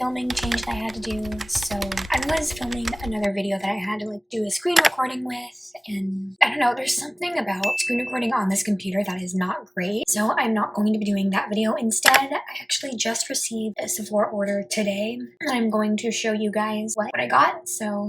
filming change that I had to do. So I was filming another video that I had to like do a screen recording with, and I don't know, there's something about screen recording on this computer that is not great. So I'm not going to be doing that video. Instead, I actually just received a Sephora order today, and I'm going to show you guys what I got. So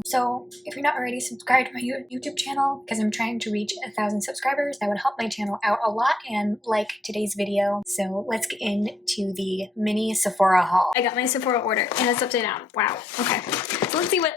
if you're not already subscribed to my YouTube channel, because I'm trying to reach 1,000 subscribers, that would help my channel out a lot, and like today's video. So let's get into the mini Sephora haul. I got my Sephora order and it's upside down. Wow. Okay. So let's see what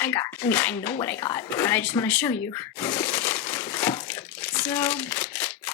I got. I mean, I know what I got, but I just want to show you. So,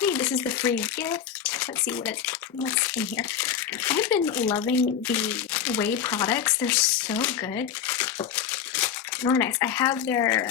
hey, this is the free gift. Let's see what's in here. I have been loving the Whey products. They're so good. Really nice. I have their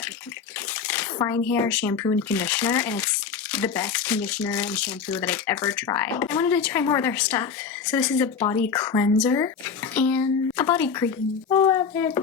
fine hair shampoo and conditioner, and it's the best conditioner and shampoo that I've ever tried. I wanted to try more of their stuff. So this is a body cleanser and a body cream. Love it.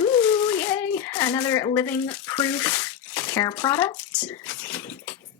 Ooh, yay. Another living proof hair product.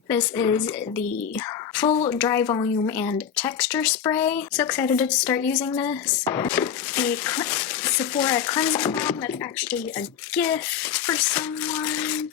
This is the full dry volume and texture spray. So excited to start using this. A Sephora cleansing balm that's actually a gift for someone.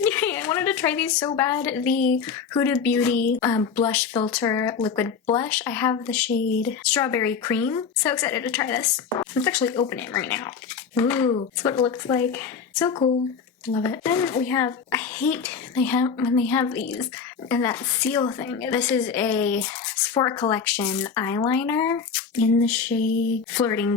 Yay, I wanted to try these so bad. The Huda Beauty blush filter liquid blush. I have the shade Strawberry Cream. So excited to try this. Let's actually open it right now. Ooh, that's what it looks like. So cool. Love it. Then we have, I hate when they have these and that seal thing. This is a Sephora Collection eyeliner in the shade Flirting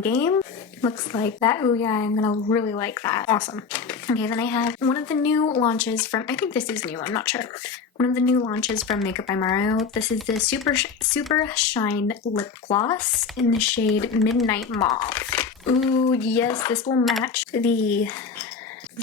Game. Looks like that. Oh yeah, I'm gonna really like that. Awesome. Okay, then I have one of the new launches from, I think this is new, I'm not sure. One of the new launches from Makeup by Marion. This is the Super Shine lip gloss in the shade Midnight Mauve. Ooh, yes, this will match the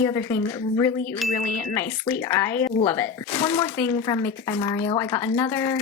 other thing really, really nicely. I love it. One more thing from Makeup by Marion. I got another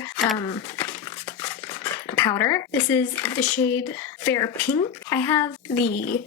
powder. This is the shade Fair Pink. I have the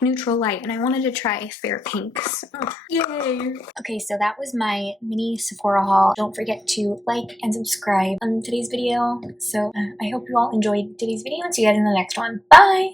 neutral light and I wanted to try Fair Pink. So yay! Okay, so that was my mini Sephora haul. Don't forget to like and subscribe on today's video. So I hope you all enjoyed today's video and see you guys in the next one. Bye!